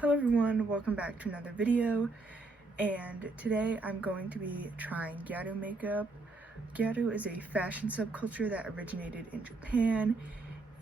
Hello everyone, welcome back to another video, and today I'm going to be trying Gyaru makeup. Gyaru is a fashion subculture that originated in Japan,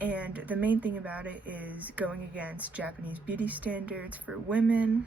and the main thing about it is going against Japanese beauty standards for women,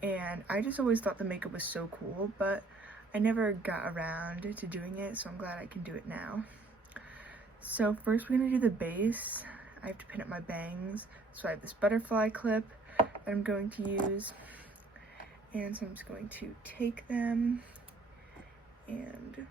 and I just always thought the makeup was so cool, but I never got around to doing it, so I'm glad I can do it now. So first we're going to do the base. I have to pin up my bangs, so I have this butterfly clip that I'm going to use, and so I'm just going to take them and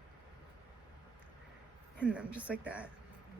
pin them just like that.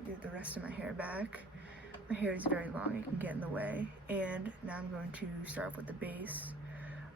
Do the rest of my hair back. My hair is very long, it can get in the way, and now I'm going to start off with the base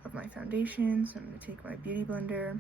of my foundation. So I'm going to take my beauty blender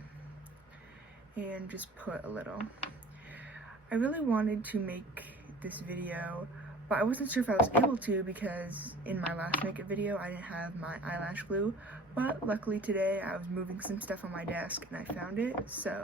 and just put a little. I really wanted to make this video, but I wasn't sure if I was able to because in my last makeup video I didn't have my eyelash glue, but luckily today I was moving some stuff on my desk and I found it, so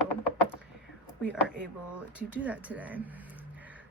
we are able to do that today.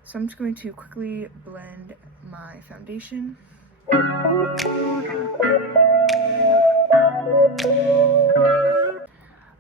So I'm just going to quickly blend my foundation.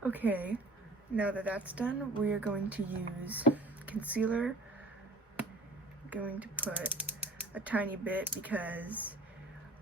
Okay, now that that's done, we are going to use concealer. I'm going to put a tiny bit because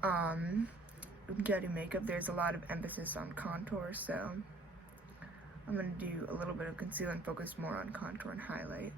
with Gyaru makeup there's a lot of emphasis on contour, so I'm going to do a little bit of concealer and focus more on contour and highlight.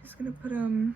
Just going to put them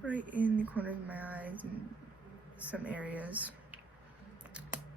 right in the corners of my eyes and some areas,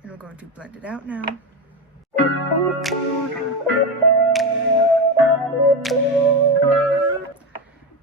and we're going to blend it out now.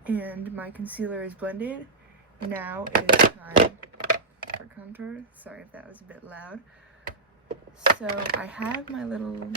And my concealer is blended. Now it is time for contour. Sorry if that was a bit loud. So I have my little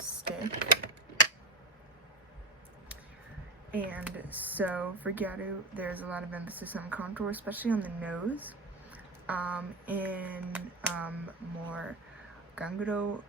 stick. And so for Gyaru, there's a lot of emphasis on contour, especially on the nose. In more Ganguro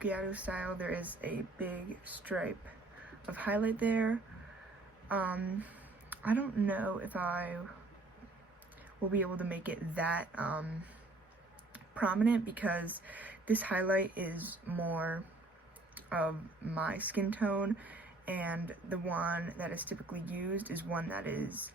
Gyaru style, there is a big stripe of highlight there. I don't know if I will be able to make it that prominent because this highlight is more of my skin tone, and the one that is typically used is one that is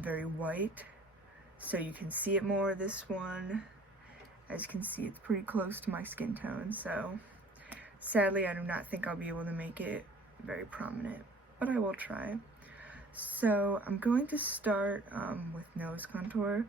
very white, so you can see it more. This one, as you can see, it's pretty close to my skin tone, so sadly I do not think I'll be able to make it very prominent, but I will try. So I'm going to start with nose contour.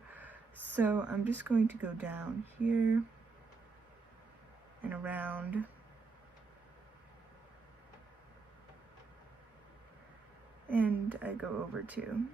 So I'm just going to go down here and around. And I go over too,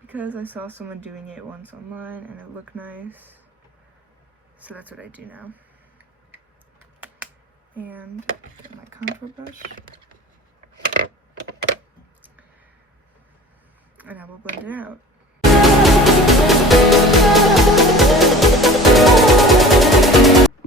because I saw someone doing it once online and it looked nice. So that's what I do now. And get my contour brush. And I will blend it out.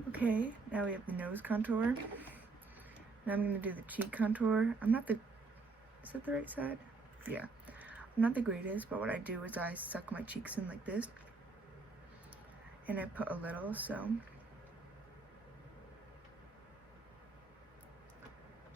Okay, now we have the nose contour. Now I'm going to do the cheek contour. Is that the right side? Yeah. I'm not the greatest, but what I do is I suck my cheeks in like this. And I put a little, so.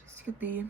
Just to get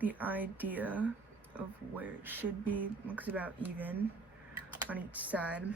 the idea of where it should be. Looks about even on each side.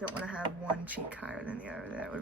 Don't want to have one cheek higher than the other. That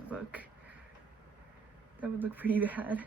would look pretty bad.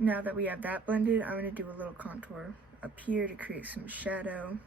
Now that we have that blended, I'm going to do a little contour up here to create some shadow.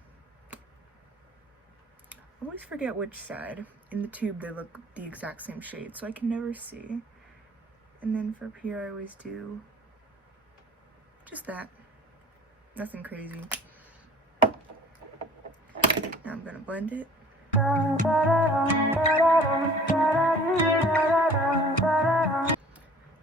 I always forget which side. In the tube they look the exact same shade, so I can never see. And then for up here I always do just that. Nothing crazy. Now I'm gonna blend it.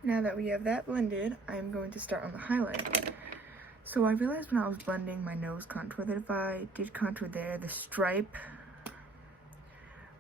Now that we have that blended, I'm going to start on the highlight. So I realized when I was blending my nose contour that if I did contour there, the stripe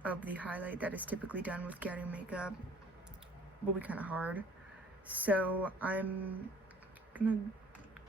of the highlight that is typically done with Gyaru makeup will be kind of hard. So I'm gonna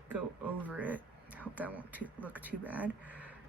go over it. Hope that won't look too bad.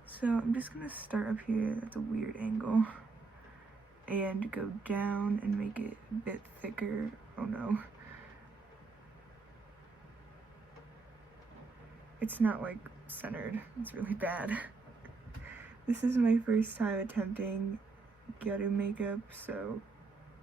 So I'm just gonna start up here, that's a weird angle, and go down and make it a bit thicker. Oh no. It's not like centered, it's really bad. This is my first time attempting Gyaru makeup, so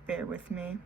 bear with me.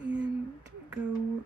And go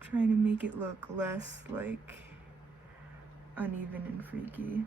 trying to make it look less like uneven and freaky.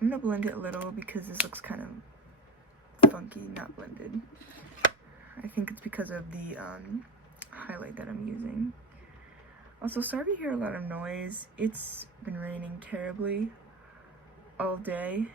I'm gonna blend it a little because this looks kind of funky, not blended. I think it's because of the highlight that I'm using. Also, sorry to hear a lot of noise. It's been raining terribly all day,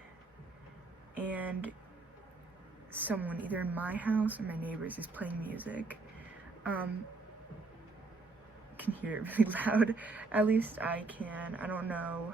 and someone either in my house or my neighbors is playing music. Can hear it really loud. At least I can. I don't know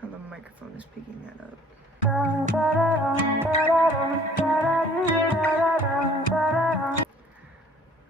how the microphone is picking that up.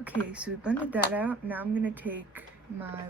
Okay, so we blended that out. Now I'm gonna take my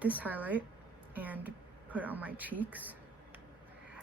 this highlight and put it on my cheeks.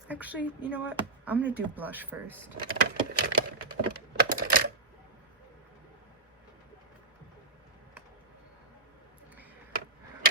Actually, you know what? I'm gonna do blush first.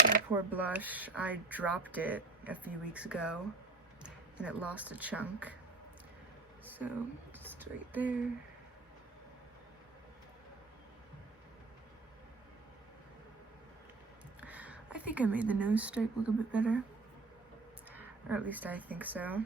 My poor blush, I dropped it a few weeks ago and it lost a chunk. So, just right there. I think I made the nose stripe look a bit better. Or at least I think so.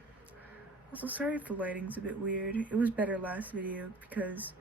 Also, sorry if the lighting's a bit weird. It was better last video because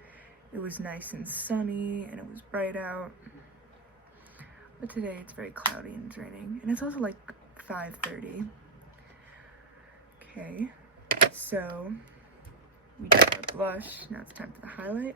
it was nice and sunny and it was bright out. But today it's very cloudy and it's raining. And it's also like 5:30. Okay, so we got our blush. Now it's time for the highlight.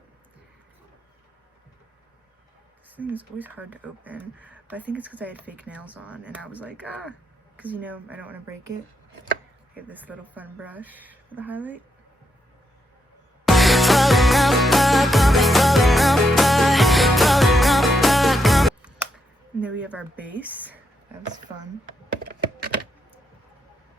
This thing is always hard to open, but I think it's because I had fake nails on and I was like, because you know, I don't want to break it. I have this little fun brush for the highlight. And there we have our base. That was fun.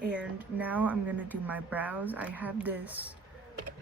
And now I'm gonna do my brows. I have this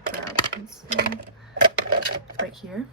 brow pencil right here.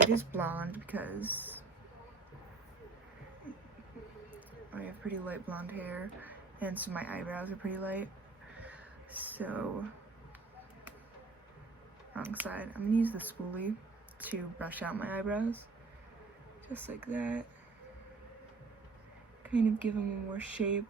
It is blonde because I have pretty light blonde hair, and so my eyebrows are pretty light. So, wrong side. I'm gonna use the spoolie to brush out my eyebrows, just like that. Kind of give them more shape.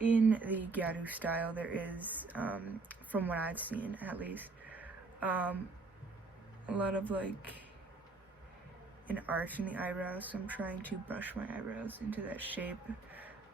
In the Gyaru style, there is, from what I've seen at least, a lot of like an arch in the eyebrows, so I'm trying to brush my eyebrows into that shape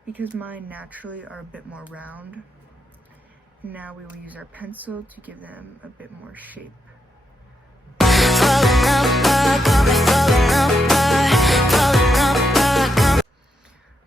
because mine naturally are a bit more round. Now we will use our pencil to give them a bit more shape.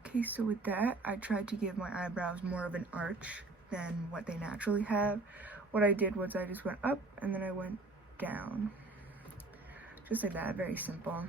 Okay, so with that, I tried to give my eyebrows more of an arch than what they naturally have. What I did was I just went up and then I went down. Just like that, very simple.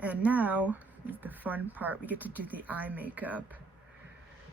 And now is the fun part. We get to do the eye makeup.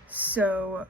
So,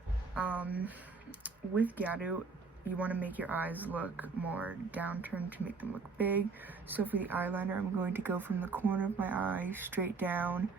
with Gyaru, you want to make your eyes look more downturned to make them look big. So for the eyeliner, I'm going to go from the corner of my eye straight down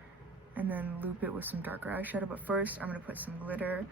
and then loop it with some darker eyeshadow. But first, I'm going to put some glitter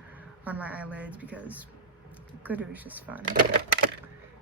on my eyelids because glitter is just fun.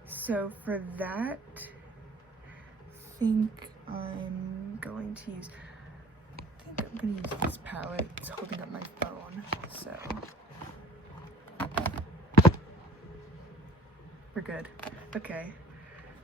So for that, I think I'm going to use this palette. It's holding up my phone, so we're good. Okay,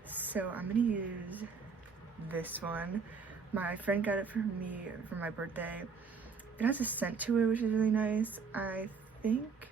so I'm gonna use this one. My friend got it for me for my birthday. It has a scent to it, which is really nice. I think,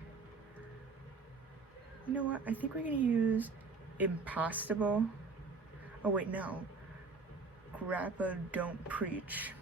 you know what? I think we're gonna use Impossible. Oh wait, no. Grappa Don't Preach,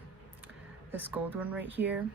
this gold one right here.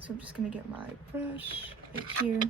So I'm just gonna get my brush right here.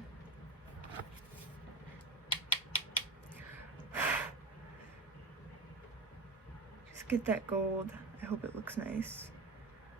Just get that gold. I hope it looks nice.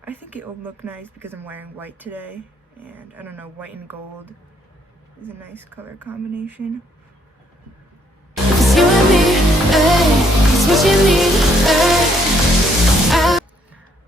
I think it will look nice because I'm wearing white today, and I don't know, white and gold is a nice color combination.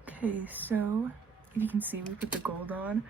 Okay, so if you can see, we put the gold on.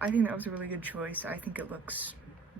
I think that was a really good choice. I think it looks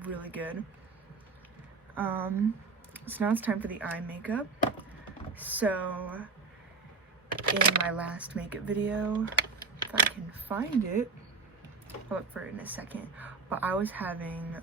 really good. So now it's time for the eye makeup. So in my last makeup video, if I can find it, I'll look for it in a second, but I was having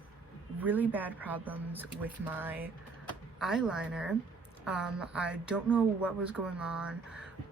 really bad problems with my eyeliner. I don't know what was going on,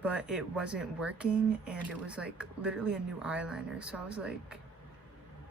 but it wasn't working, and it was like literally a new eyeliner, so I was like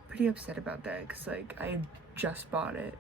pretty upset about that because like I had just bought it.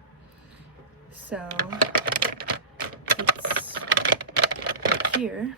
So it's right here.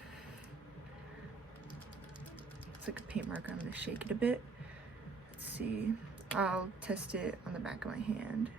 It's like a paint marker. I'm gonna shake it a bit. Let's see. I'll test it on the back of my hand.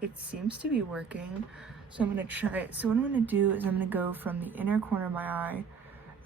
It seems to be working, so I'm gonna try it. So what I'm gonna do is I'm gonna go from the inner corner of my eye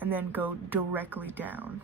and then go directly down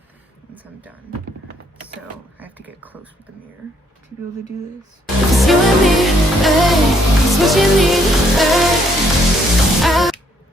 once I'm done. So I have to get close with the mirror to be able to do this.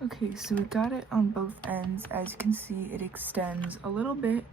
Okay, so we got it on both ends. As you can see, it extends a little bit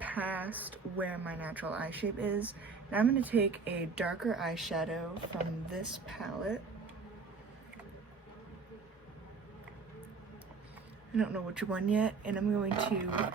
past where my natural eye shape is. Now I'm going to take a darker eyeshadow from this palette. I don't know which one yet, and I'm going to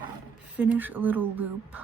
finish a little loop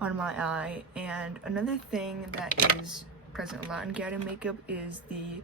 on my eye. And another thing that is present a lot in Gyaru makeup is the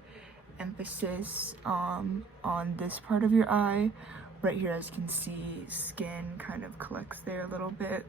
emphasis on this part of your eye. Right here, as you can see, skin kind of collects there a little bit.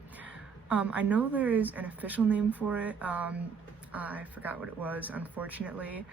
I know there is an official name for it. I forgot what it was, unfortunately.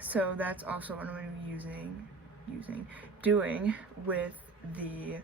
So that's also what I'm going to be doing with the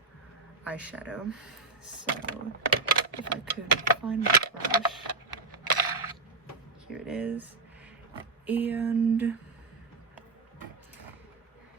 eyeshadow. So if I could find my brush, here it is. And I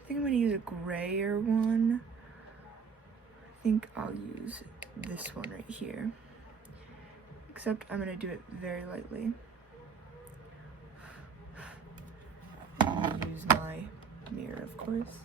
think I'm going to use a grayer one. I think I'll use this one right here. Except I'm going to do it very lightly. And use my mirror, of course.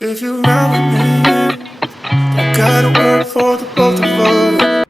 If you run with me, I gotta work for the both of us.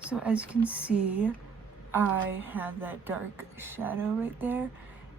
So as you can see, I have that dark shadow right there.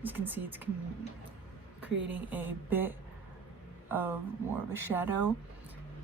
As you can see, it's creating a bit of more of a shadow.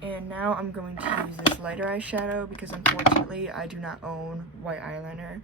And now I'm going to use this lighter eyeshadow because unfortunately I do not own white eyeliner.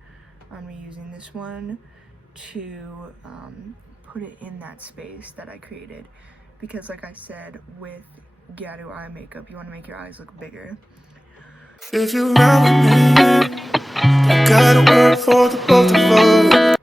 I'm using this one to put it in that space that I created. Because like I said, with Gyaru eye makeup, you want to make your eyes look bigger. If you run with me, I gotta work for the both of us.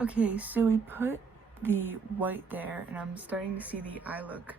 Okay, so we put the white there, and I'm starting to see the eye look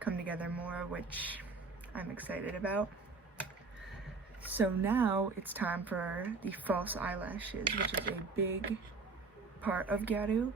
come together more, which I'm excited about. So now it's time for the false eyelashes, which is a big part of Gyaru.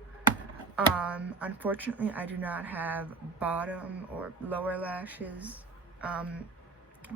Unfortunately, I do not have bottom or lower lashes,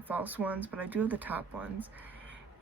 false ones, but I do have the top ones.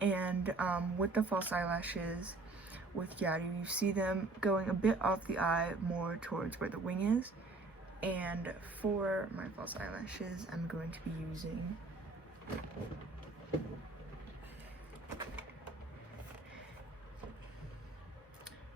And with the false eyelashes with Gyaru, you see them going a bit off the eye more towards where the wing is. And for my false eyelashes, I'm going to be using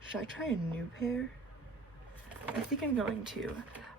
should I try a new pair? I think I'm going to.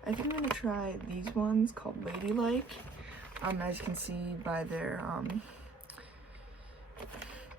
I think I'm going to try these ones called Ladylike. As you can see by their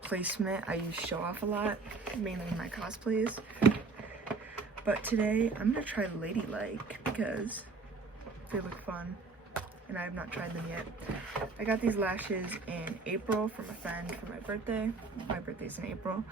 placement, I use Show Off a lot, mainly in my cosplays. But today, I'm going to try Ladylike because they look fun, and I have not tried them yet. I got these lashes in April from a friend for my birthday. My birthday's in April.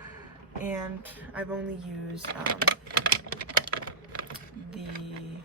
And I've only used the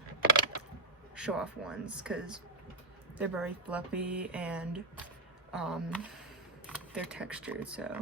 show-off ones because they're very fluffy and they're textured. So,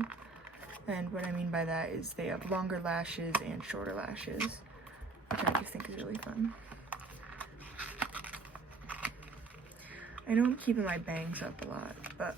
and what I mean by that is they have longer lashes and shorter lashes, which I just think is really fun. I don't keep my bangs up a lot, but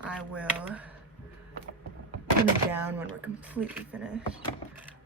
I will put them down when we're completely finished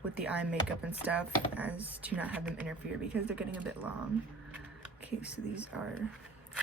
with the eye makeup and stuff, as to not have them interfere because they're getting a bit long. Okay, so these are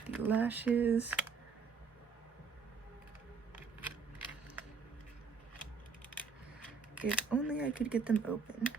the lashes. If only I could get them open.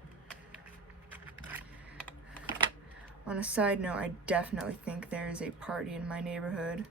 On a side note, I definitely think there is a party in my neighborhood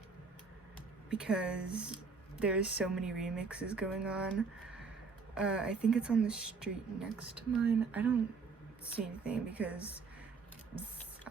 because there's so many remixes going on. I think it's on the street next to mine. I don't see anything because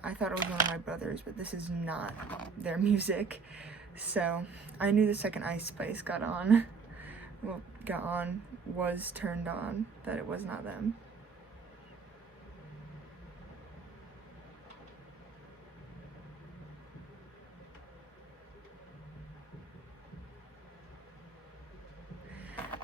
I thought it was one of my brothers, but this is not their music. So I knew the second Ice Spice was turned on, that it was not them.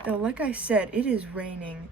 Though, like I said, it is raining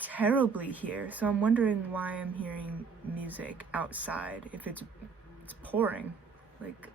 terribly here, so I'm wondering why I'm hearing music outside. If it's pouring, like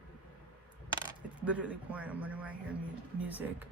it's literally pouring. I'm wondering why I hear music,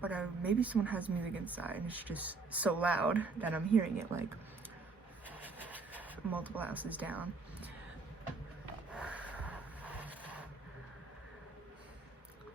but maybe someone has music inside and it's just so loud that I'm hearing it like multiple houses down.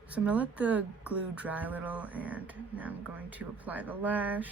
So I'm gonna let the glue dry a little, and now I'm going to apply the lash.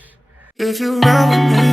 If you run with me,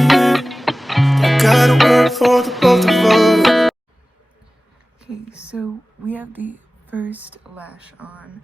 you gotta work for the both of us. Okay, so we have the first lash on.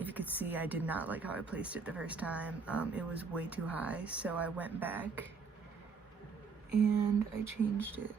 If you could see, I did not like how I placed it the first time. It was way too high, so I went back and I changed it.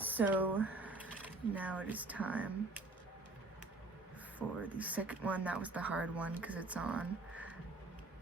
So now it is time for the second one. That was the hard one because it's on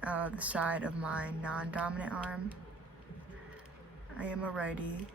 the side of my non-dominant arm. I am a righty,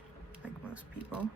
like most people.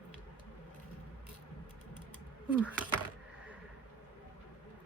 Whew.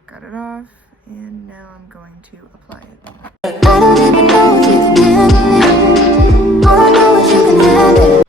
Got it off, and now I'm going to apply it. I don't even know if you can handle it. All I know is you can handle it.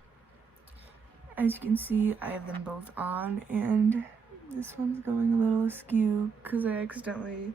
As you can see, I have them both on, and this one's going a little askew because I accidentally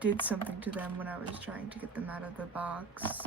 did something to them when I was trying to get them out of the box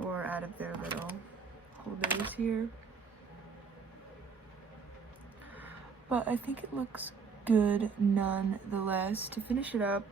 or out of their little holders here. But I think it looks good nonetheless. To finish it up,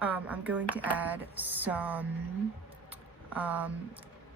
I'm going to add some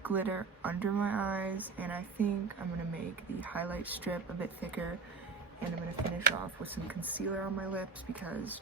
glitter under my eyes, and I think I'm going to make the highlight strip a bit thicker, and I'm going to finish off with some concealer on my lips because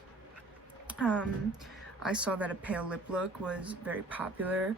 I saw that a pale lip look was very popular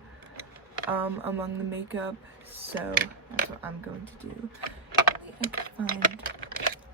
among the makeup, so that's what I'm going to do. I can find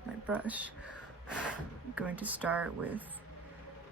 my brush. I'm going to start with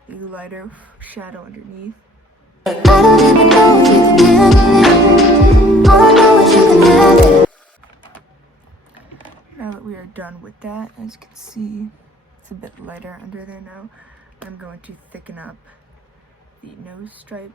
the lighter shadow underneath. I don't even know if you can handle it. All I know is you can handle it. Now that we are done with that, as you can see, it's a bit lighter under there now. I'm going to thicken up the nose stripe.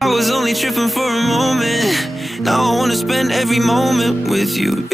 I was only tripping for a moment. Now I want to spend every moment with you.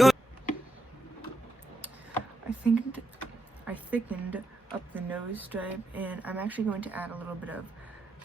I thickened up the nose stripe, and I'm actually going to add a little bit of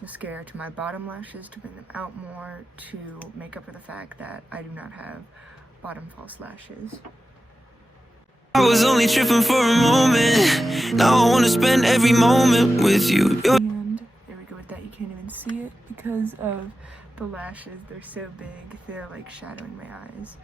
mascara to my bottom lashes to bring them out more, to make up for the fact that I do not have bottom false lashes. I was only tripping for a moment. Now I want to spend every moment with you. And there we go with that. You can't even see it because of the lashes. They're so big, they're like shadowing my eyes.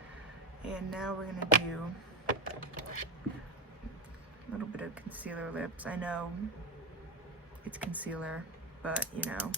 And now we're gonna do a little bit of concealer lips. I know it's concealer, but you know,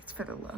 it's for the look.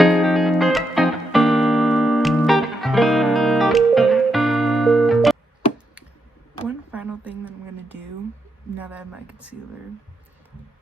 One final thing that I'm gonna do now that I have my concealer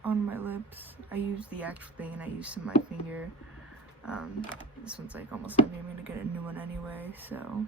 on my lips. I use the actual thing and I use some of my finger. This one's like almost empty. I'm gonna get a new one anyway, so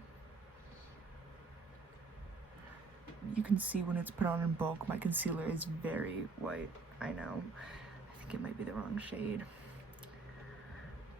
you can see when it's put on in bulk, my concealer is very white. I know, I think it might be the wrong shade.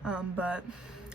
But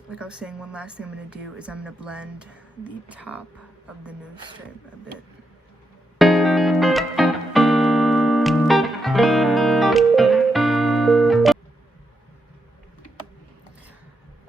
like I was saying, one last thing I'm gonna do is I'm gonna blend the top of the nose stripe a bit.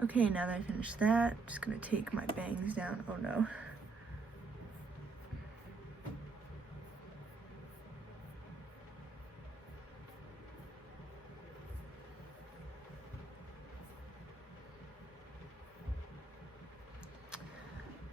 Okay, now that I finished that, I'm just gonna take my bangs down. Oh no.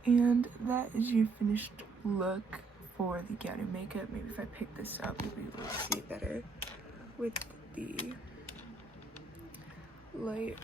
And that is your finished look for the Gyaru makeup. Maybe if I pick this up, maybe we'll see it better with the light.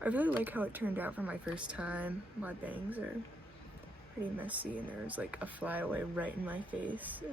I really like how it turned out for my first time. My bangs are pretty messy and there's like a flyaway right in my face. So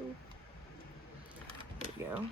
there you go.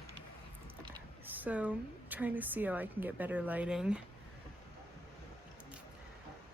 So trying to see how I can get better lighting.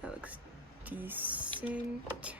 That looks decent,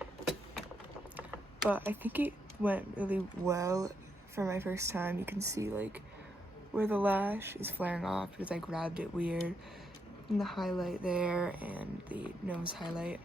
but I think it went really well for my first time. You can see like where the lash is flaring off because I grabbed it weird, and the highlight there and the nose highlight.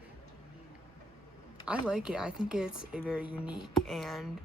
I like it. I think it's a very unique and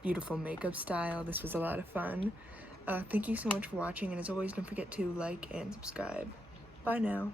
beautiful makeup style. This was a lot of fun. Thank you so much for watching, and as always, don't forget to like and subscribe. Bye now.